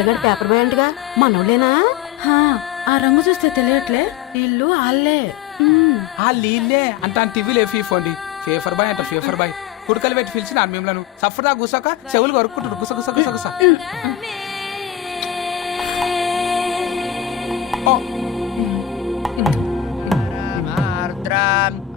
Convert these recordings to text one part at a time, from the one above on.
పిల్లగాడు paper boy అంటగా మనోళ్ళేనా? ఆ రంగు చూస్తే తెలియట్లే. ఇల్లు ఆళ్ళే. ఆ లీల్లే అంత టీవీలే ఫీఫోండి. ఫేఫర్ బాయ్ అంట ఫేఫర్ బాయ్. కుడుకలు పెట్టి పిలిచి నా మిమ్మలను సఫర్దా గుసక చెవులు కొరుక్కుంటారు గుస గుస గుస గుస.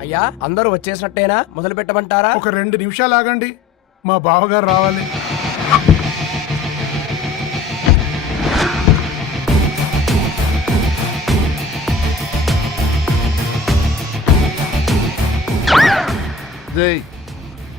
అయ్యా అందరూ వచ్చేసినట్టేనా? మొదలు పెట్టమంటారా? ఒక 2 నిమిషాలు ఆగండి, మా బావగారు రావాలి.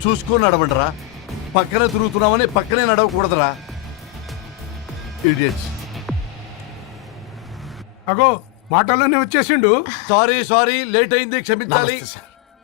చూసుకొని నడవండిరా. పక్కనే తిరుగుతున్నామని పక్కనే నడవకూడదురా. ఇడియట్స్. అగో మాటల్లోనే వచ్చేసిండు. సారీ లేట్ అయింది, క్షమించాలి.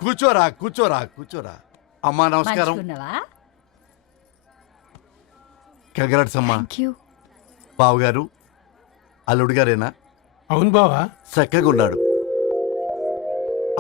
కూర్చోరా కూర్చోరా కూర్చోరా. అమ్మా నమస్కారం. కంగ్రాట్స్ అమ్మా. బావగారు అల్లుడు గారేనా? అవును బావా. చక్కగా ఉన్నాడు.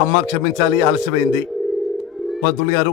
అమ్మ క్షమించాలి, ఆలస్యమైంది. పంతులు గారు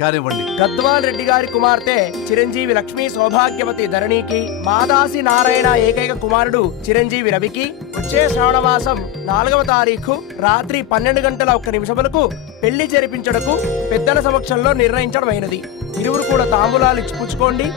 కానివ్వండి. గద్వాల్ రెడ్డి గారి కుమార్తె చిరంజీవి లక్ష్మీ సౌభాగ్యవతి ధరణికి, మాదాసి నారాయణ ఏకైక కుమారుడు చిరంజీవి రవికి వచ్చే శ్రావణమాసం 4వ తారీఖు రాత్రి 12 గంటల 1 నిమిషములకు పెళ్లి జరిపించడకు పెద్దల సమక్షంలో నిర్ణయించడమైనది. ఇరువురు కూడా తాంబూలాలు ఇచ్చి పుచ్చుకోండి.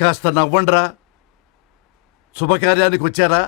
కాస్త నవ్వండ్రా. శుభకార్యానికి వచ్చారా,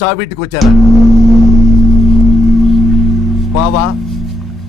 చావింటికి వచ్చారా? బావా,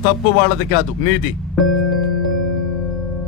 తప్పు వాళ్ళది కాదు, నీది.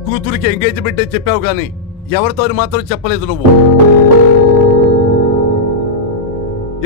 కూతురికి ఎంగేజ్మెంట్ అని చెప్పావు గాని ఎవరితో మాత్రం చెప్పలేదు నువ్వు.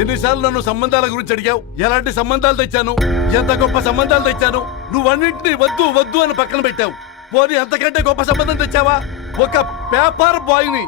ఎన్నిసార్లు నన్ను సంబంధాల గురించి అడిగావు? ఎలాంటి సంబంధాలు తెచ్చాను, ఎంత గొప్ప సంబంధాలు తెచ్చాను. నువ్వన్నింటినీ వద్దు వద్దు అని పక్కన పెట్టావు. పోనీ అంతకంటే గొప్ప సంబంధం తెచ్చావా? ఒక పేపర్ బాయ్ ని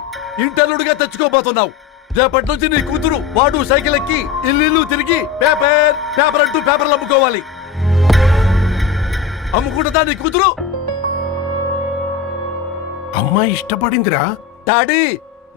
ఇంటర్లుడిగా తెచ్చుకోబోతున్నావు. రేపటి నుంచి నీ కూతురు వాడు సైకిల్ ఎక్కి ఇల్లు తిరిగి పేపర్ పేపర్ అంటూ పేపర్లు అమ్ముకోవాలి. అమ్ముకుంటుందా నీ కూతురు? అమ్మాయి ఇష్టపడిందిరా. డాడీ,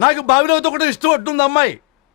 నాకు బావిలోతో కూడా ఇష్టం అంటుంది అమ్మాయి.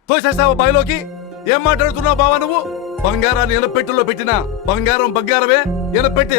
తోసేస్తావా బావిలోకి? ఏం మాట్లాడుతున్నావు బావా నువ్వు? బంగారాన్ని ఎనపెట్టులో పెట్టినా బంగారం బంగారమే,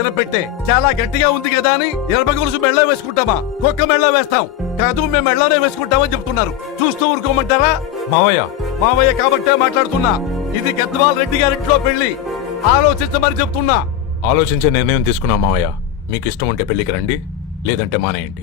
ఎనపెట్టే చాలా గట్టిగా ఉంది కదా అని ఎనప గొలుసు మెళ్ళ వేసుకుంటామా? కుక్క మెళ్ళ వేస్తాం కాదు, మేము మెళ్ళనే వేసుకుంటామని చెప్తున్నారు. చూస్తూ ఊరుకోమంటారా? మావయ్య కాబట్టే మాట్లాడుతున్నా. ఇది గద్వాల్ రెడ్డి గారింట్లో పెళ్లి. ఆలోచించమని చెప్తున్నా. ఆలోచించే నిర్ణయం తీసుకున్నా మావయ్య. మీకు ఇష్టం ఉంటే పెళ్లికి రండి, లేదంటే మానేయండి.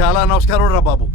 చాలా నమస్కారం రా బాబు.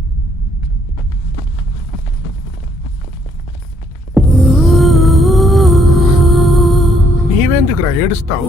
నీవెందుకురా ఏడుస్తావు?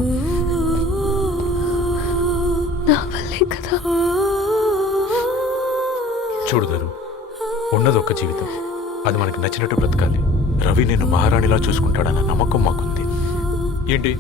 చూడదారు, ఉన్నది ఒక్క జీవితం, అది మనకి నచ్చినట్టు బ్రతకాలి. రవి నిన్ను మహారాణిలా చూసుకుంటాడన్న నమ్మకం మాకుంది. ఏంటి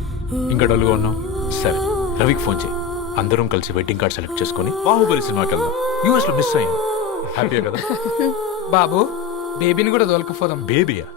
ఇంకా డల్గా ఉన్నావు? సరే, రవికి ఫోన్ చేయి. అందరం కలిసి వెడ్డింగ్ కార్డ్ సెలెక్ట్ చేసుకుని బాహుబలి సినిమాకి వెళ్దాం. యూఎస్ లో మిస్ అయ్యాం. హ్యాపీయా కదా? బాబు, బేబీని కూడా దొరకపోదాం. బేబీయా?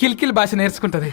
కిల్కిల్ భాష నేర్చుకుంటది.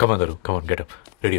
కమాందరు, కమాన్, గెటప్, రెడీ.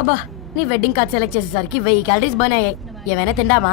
అబ్బా, నీ వెడ్డింగ్ కార్డ్ సెలెక్ట్ చేసేసరికి 1000 క్యాలరీస్ బర్న్ అయ్యాయి. ఏమైనా తిండామా?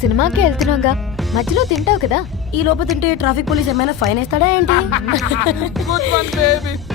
సినిమాకి వెళ్తున్నాగా, మధ్యలో తింటావు కదా. ఈ లోపు తింటే ట్రాఫిక్ పోలీస్ ఏమైనా ఫైన్ వేస్తాడా ఏంటి?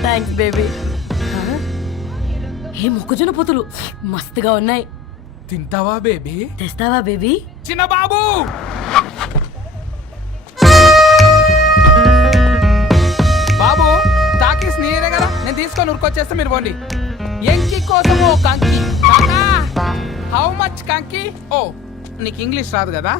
Thanks baby. ఏ మొక్కజొన్న పొతులు మస్తుగా ఉన్నాయి. తింటావా బేబీ? తెస్తావా బేబీ? చిన్న బాబు, బాబు టాకీస్ నీరే కదా, నేను తీసుకొని ఉరికొచ్చేస్తే మీరు పోండి. ఎంకి కోసం ఓ కంకి. హౌ మచ్ కంకి? ఓ, నీకు ఇంగ్లీష్ రాదు కదా?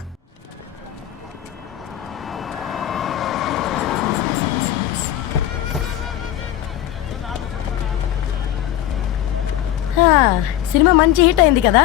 సినిమా మంచి హిట్ అయింది కదా?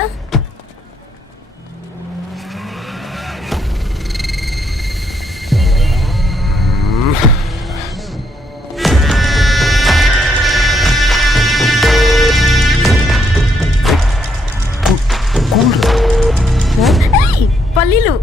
పల్లీలు.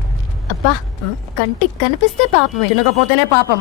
అబ్బా, కంటికి కనిపిస్తే పాపమే, తినకపోతేనే పాపం.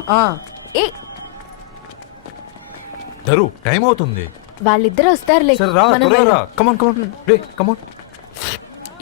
ధరు, టైం అవుతుంది. వాళ్ళిద్దరూ వస్తారులే మనం వెళ్దాం. కమాన్ కమాన్ రే కమాన్.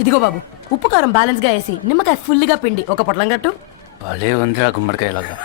ఇదిగో బాబు, ఉప్పు కారం బ్యాలెన్స్ గా వేసి నిమ్మకాయ ఫుల్ గా పిండి ఒక పొట్లం కట్టు. భలే ఉందిరా గుమ్మడికాయలాగా.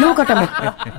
నువ్వు కొట్టమ్మ.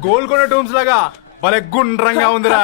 గోల్కొండ టూమ్స్ లాగా భలే గుండ్రంగా ఉందిరా.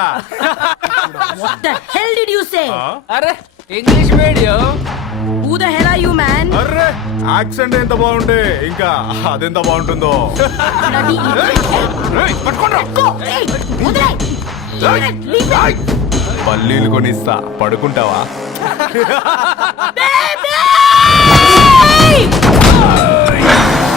What the hell did you say? అరే English medium. Who the hell are you, man? Array accent ఎంత బాగుంటే ఇంకా అదెంత బాగుంటుందో. Bloody idiot. రేయ్, పట్టుకోండ్రా. Go. Hey, వదిలేయ్. Leave it. పల్లీలు కొనిస్తా, పడుకుంటావా?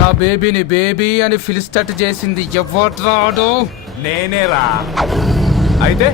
నా బేబీని బేబీ అని ఫిలిస్టట్ చేసింది ఎవడ్రాడు? నేనేరా. అయితే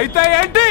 అయితే ఏంటి?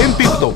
ఏం పీకుతావు?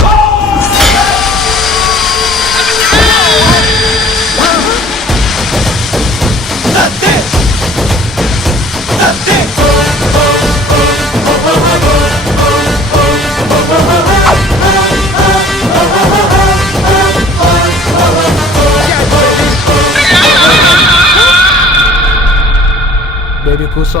బేబీ కూసో.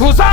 కూసా.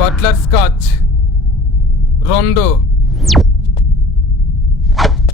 Butler scotch 2.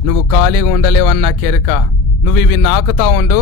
నువ్వు ఖాళీగా ఉండలేవన్న కెరక. నువ్వు ఇవి నాకుతా ఉండు,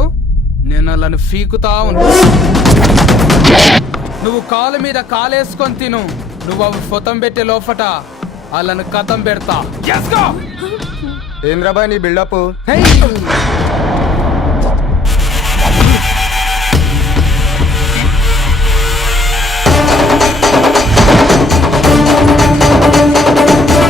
నేను వాళ్ళని ఫీకుతా ఉండు. నువ్వు కాలు మీద కాలేసుకొని తిను. నువ్వు అవి ఫొతం పెట్టే లోపట వాళ్ళని కథం పెడతా. ఏంద్రాబాయ్ నీ బిల్డప్?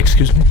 Excuse me.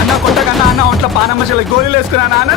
అన్న కొట్టకన్నా అన్న ఒంట్లో పానమ్మశల గోళీలు వేసుకున్నా అన్న.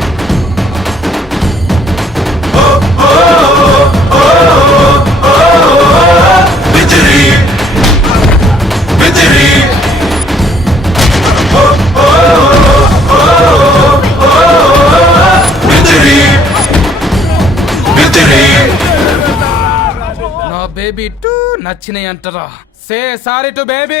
నా బేబీ టూ నచ్చినాయి అంటారా? Say sorry to baby.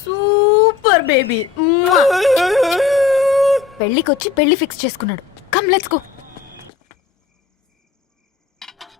Super baby. పెళ్ళికొచ్చి పెళ్లి ఫిక్స్ చేసుకున్నాడు. Come let's go.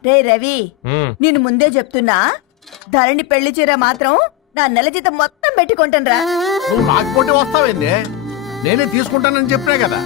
రే రవి, నేను ముందే చెప్తున్నా, ధరణి పెళ్లి చీర మాత్రం నా నెల జీతం మొత్తం పెట్టుకుంటాను. నువ్వు రాకపోతే వస్తావేంది? నేనే తీసుకుంటానని చెప్పినా కదా.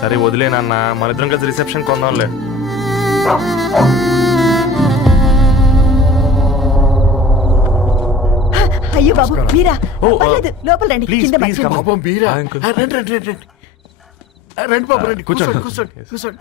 సరే వదిలేనన్నా, మన ఇద్దరం కలిసి రిసెప్షన్ కొందాంలే. అయ్యో బాబు మీరా? పర్లేదు, లోపల రండి. కింద మర్చిపో. పాపం బీరా. ఆ, అంకుల్. రండి రండి రండి రండి. రండి బాబు రండి. కూర్చోండి కూర్చోండి కూర్చోండి.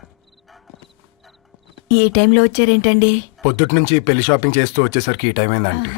ఈ టైంలో వచ్చారేంటండి? పొద్దుటి నుంచి పెళ్లి షాపింగ్ చేస్తూ వచ్చేసరికి ఈ టైం అయిందండి.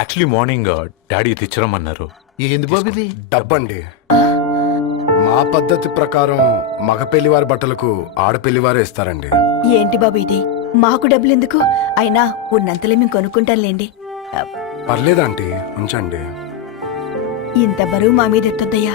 యాక్చువల్లీ మార్నింగ్ డాడీ తెచ్చరమన్నారు. ఏంది బాబు ఇది? డబ్బండి. మా పద్ధతి ప్రకారం మగ పెళ్లివారి బట్టలకు ఆడపెళ్లివారే ఇస్తారండి. ఏంటి బాబు ఇది? మాకు డబ్బులు ఎందుకు? అయినా ఉన్నంతలే మేము కొనుక్కుంటాంలేండి. పర్లేదంటీ, ఉంచండి. ఇంత బరువు మా మీద ఎత్తొద్దయ్యా,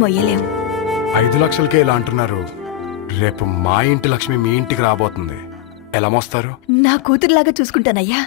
మొయ్యలేం. 5 లక్షలకే ఇలా అంటున్నారు. రేపు మా ఇంటి లక్ష్మి మీ ఇంటికి రాబోతుంది. ఎలా మోస్తారు? నా కూతురులాగా చూసుకుంటానయ్యా.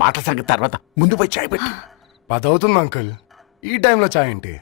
మాటల సంగతి తర్వాత, ముందు పోయి చాయ్ పెట్టి. 10 అవుతుంది అంకుల్, ఈ టైంలో చాయ్ ఏంటి?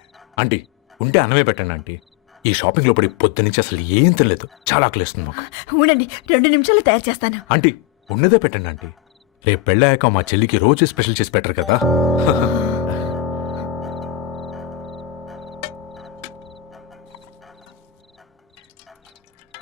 ఆంటీ ఉంటే అన్నమే పెట్టండి ఆంటీ. ఈ షాపింగ్ లో పడి పొద్దు నుంచి అసలు ఏం తెలియదు. చాలా ఆకలిస్తుంది మాకు. ఉండండి 2 నిమిషాలు తయారు చేస్తాను. ఆంటీ ఉన్నదే పెట్టండి ఆంటీ. రేపు పెళ్ళాక మా చెల్లికి రోజు స్పెషల్ చేసి పెట్టరు కదా.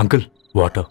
Uncle water.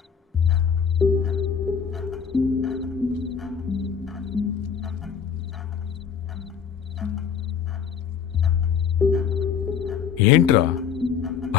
ఏంట్రా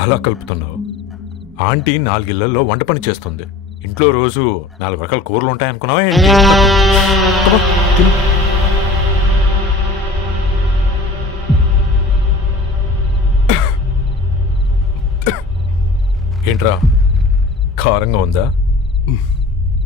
అలా కలుపుతున్నావు? ఆంటీ 4 ఇళ్లలో వంట పని చేస్తుంది. ఇంట్లో రోజు 4 రకాల కూరలు ఉంటాయనుకున్నావా ఏంటి? తప్ప, తిను. ఏంట్రా కారంగా ఉందా?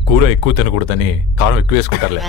కూర ఎక్కువ తినకూడదని కారం ఎక్కువ వేసుకుంటారులే.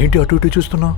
ఏంటి అటు ఇటు చూస్తున్నావు?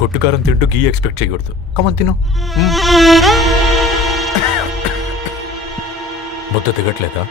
కొట్టుకారం తింటూ గీ ఎక్స్పెక్ట్ చేయకూడదు. కమన్ తిను. ముద్ద దిగట్లేదా?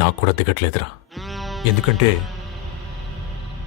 నాకు కూడా దిగట్లేదురా. ఎందుకంటే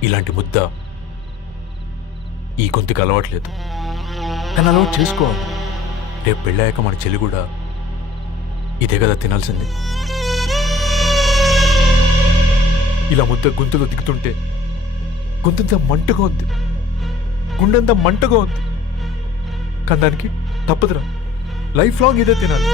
ఇలాంటి ముద్ద ఈ గొంతుకి అలవాట్లేదు. కానీ అలవాటు చేసుకోవాలి. రేపు పెళ్ళాక మన చెల్లి కూడా ఇదే కదా తినాల్సింది. ఇలా ముద్ద గొంతులో దిగుతుంటే గొంతంతా మంటగా ఉంది, గుండెంతా మంటగా ఉంది. కానీ దానికి తప్పదురా, లైఫ్ లాంగ్ ఇదే తినాలి.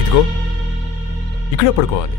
ఇదిగో ఇక్కడే పడుకోవాలి.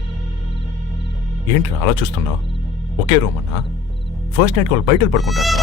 ఏంట్రా అలా చూస్తున్నావు? ఒకే రూమ్ అన్నా? ఫస్ట్ నైట్ వాళ్ళు బయట పడుకుంటారా?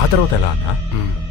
ఆ తర్వాత ఎలా అన్నా?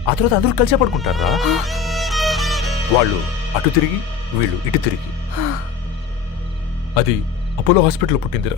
ఆ తర్వాత అందరూ కలిసే పడుకుంటారా? వాళ్ళు అటు తిరిగి వీళ్ళు ఇటు తిరిగి. అది అపోలో హాస్పిటల్లో పుట్టిందిరా.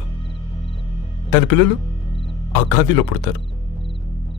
దాని పిల్లలు ఆ గాంధీలో పుడతారు.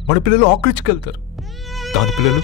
మన పిల్లలు ఆక్రిడ్జ్కి వెళ్తారు. దాని పిల్లలు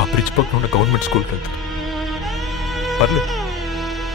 ఆ బ్రిడ్జ్ పక్కన ఉన్న గవర్నమెంట్ స్కూల్కి వెళ్తారు. పర్లేదు,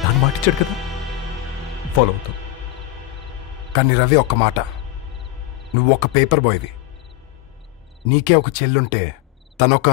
దాన్ని మాటిచ్చాడు కదా, ఫాలో అవుతాం. కానీ రవి ఒక్క మాట, నువ్వు ఒక పేపర్ బాయ్వి. నీకే ఒక చెల్లుంటే తనొక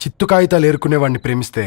చిత్తు కాగితాలు ఏరుకునేవాడిని ప్రేమిస్తే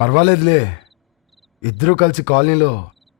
పర్వాలేదులే, ఇద్దరూ కలిసి కాలనీలో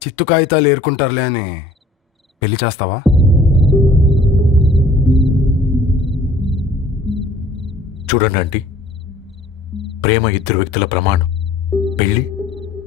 చిత్తు కాగితాలు ఏరుకుంటారులే అని పెళ్లి చేస్తావా? చూడండి ఆంటీ, ప్రేమ 2 వ్యక్తుల ప్రమాణం, పెళ్లి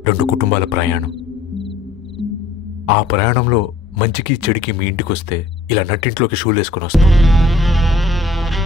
2 కుటుంబాల ప్రయాణం. ఆ ప్రయాణంలో మంచికి చెడుకి మీ ఇంటికి వస్తే ఇలా నట్టింట్లోకి షూలు వేసుకుని వస్తాం.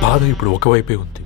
బాధ ఇప్పుడు ఒకవైపే ఉంది,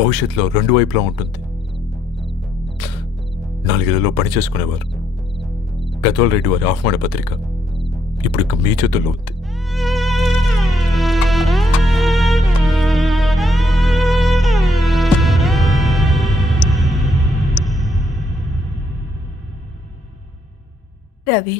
భవిష్యత్తులో 2 వైపులా ఉంటుంది. 4 ఇళ్లలో పని చేసుకునేవారు. గద్వాల్ రెడ్డి వారి ఆహ్వాన పత్రిక ఇప్పుడు ఇక మీ చేతుల్లో ఉంది. రవి,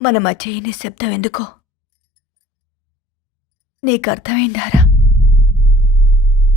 మన మధ్య ఈ నిశ్శబ్దం ఎందుకో నీకు అర్థమైందారా?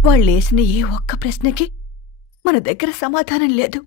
వాళ్ళు వేసిన ఏ ఒక్క ప్రశ్నకి మన దగ్గర సమాధానం లేదు.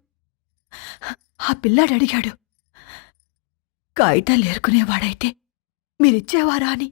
ఆ పిల్లాడు అడిగాడు, కాగితాలు ఏరుకునేవాడైతే మీరిచ్చేవారా అని.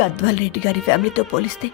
గద్వాల్ రెడ్డి గారి ఫ్యామిలీతో పోలిస్తే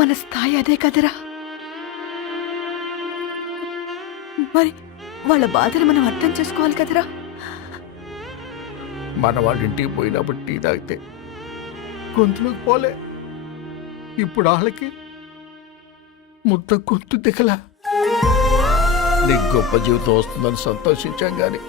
మన స్థాయి అదే కదరా. మరి వాళ్ళ బాధను మనం అర్థం చేసుకోవాలి కదరా. మన వాళ్ళ ఇంటికి పోయినప్పుడు టీ తాగితే గొంతులోకి పోలే, ఇప్పుడు వాళ్ళకి ముద్ద గొంతు దిగలా. నీకు గొప్ప జీవితం వస్తుందని సంతోషించాం గాని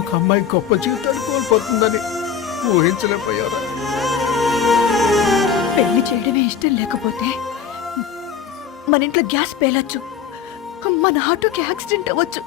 ఒక అమ్మాయి గొప్ప జీవితాన్ని కోల్పోతుందని ఊహించలేకపోయారా? పెళ్లి చేయడమే ఇష్టం లేకపోతే మన ఇంట్లో గ్యాస్ పేలొచ్చు, మన ఆటోకి యాక్సిడెంట్ అవ్వచ్చు.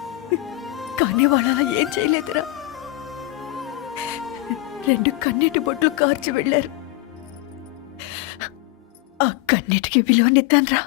కానీ వాళ్ళు అలా ఏం చేయలేదురా. 2 కన్నీటి బొట్లు కార్చి వెళ్ళారు. ఆ కన్నీటికి విలువనిద్దాన్రా.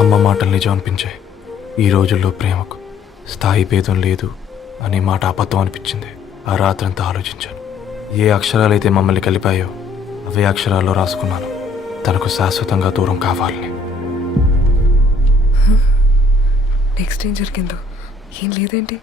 అమ్మ మాటలు నిజం అనిపించాయి. ఈ రోజుల్లో ప్రేమకు స్థాయి భేదం లేదు అనే మాట అబద్ధం అనిపించింది. ఆ రాత్రంతా ఆలోచించాను. ఏ అక్షరాలైతే మమ్మల్ని కలిపాయో అవే అక్షరాల్లో రాసుకున్నాను, తనకు శాశ్వతంగా దూరం కావాలని. నెక్స్ట్ ఏం జరిగిందో ఏం లేదేంటి?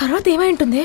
తర్వాత ఏమై ఉంటుంది?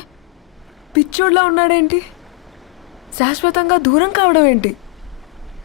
పిచ్చోడ్లా ఉన్నాడేంటి? శాశ్వతంగా దూరం కావడం ఏంటి?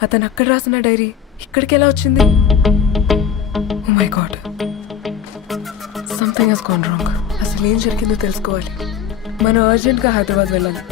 అతను అక్కడ రాసిన డైరీ ఇక్కడికి ఎలా వచ్చింది? Oh my god, something has gone wrong. అసలు ఏం జరిగిందో తెలుసుకోవాలి. మనం అర్జెంట్గా హైదరాబాద్ వెళ్ళాలి.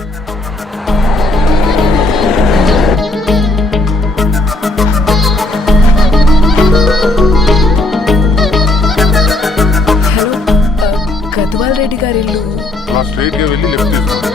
హలో, గద్వాల్ రెడ్డి గారి ఇల్లు. స్ట్రైట్ గా వెళ్ళి లెఫ్ట్ తీసుకోండి.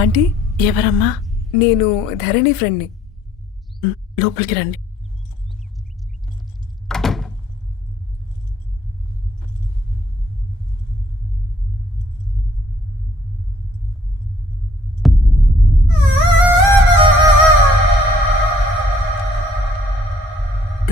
ఆంటీ, ఎవరమ్మా? నేను ధరణి ఫ్రెండ్ని. లోపలికి రండి.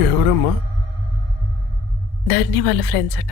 ఎవరమ్మా? ధరణి వాళ్ళ ఫ్రెండ్స్ అట.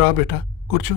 రా బేటా, కూర్చో.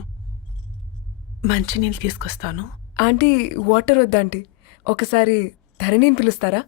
మంచినీళ్ళు తీసుకొస్తాను. ఆంటీ, వాటర్ వద్దాంటీ, ఒకసారి ధరణిని పిలుస్తారా?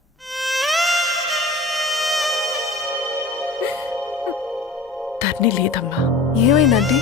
ధరణి లేదమ్మా. ఏమైందంటీ?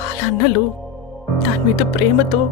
వాళ్ళ అన్నలు దాని మీద ప్రేమతో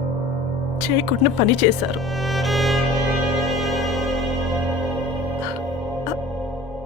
చేయకుండా పని చేశారు.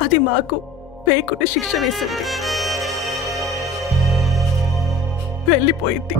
అది మాకు పేయకుండా శిక్ష వేసింది. వెళ్ళిపోయింది,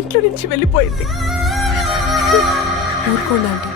ఇంట్లో నుంచి వెళ్ళిపోయింది. ఊరుకోండి ఆంటీ,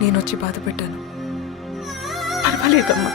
నేను వచ్చి బాధ పెట్టాను. పర్వాలేదమ్మా,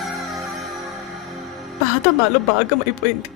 బాధ మాలో భాగం అయిపోయింది.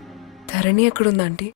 ధరణి ఎక్కడుందా ఆంటీ?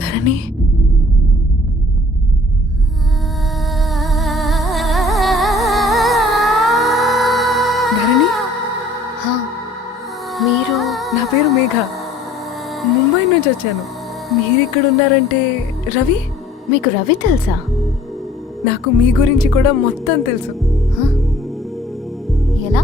ధరణి, ధరణి, మీరు? నా పేరు మేఘ, ముంబై నుంచి వచ్చాను. మీరిక్కడున్నారంటే రవి? మీకు రవి తెలుసా? నాకు మీ గురించి కూడా మొత్తం తెలుసు. ఎలా?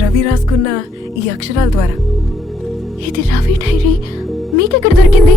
రవి రాసుకున్న ఈ అక్షరాల ద్వారా. ఇది రవి డైరీ మీకెక్కడ దొరికింది?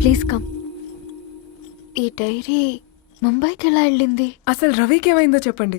Please come. ఈ డైరీ ముంబైకి ఎలా వెళ్ళింది? అసలు రవికి ఏమైందో చెప్పండి.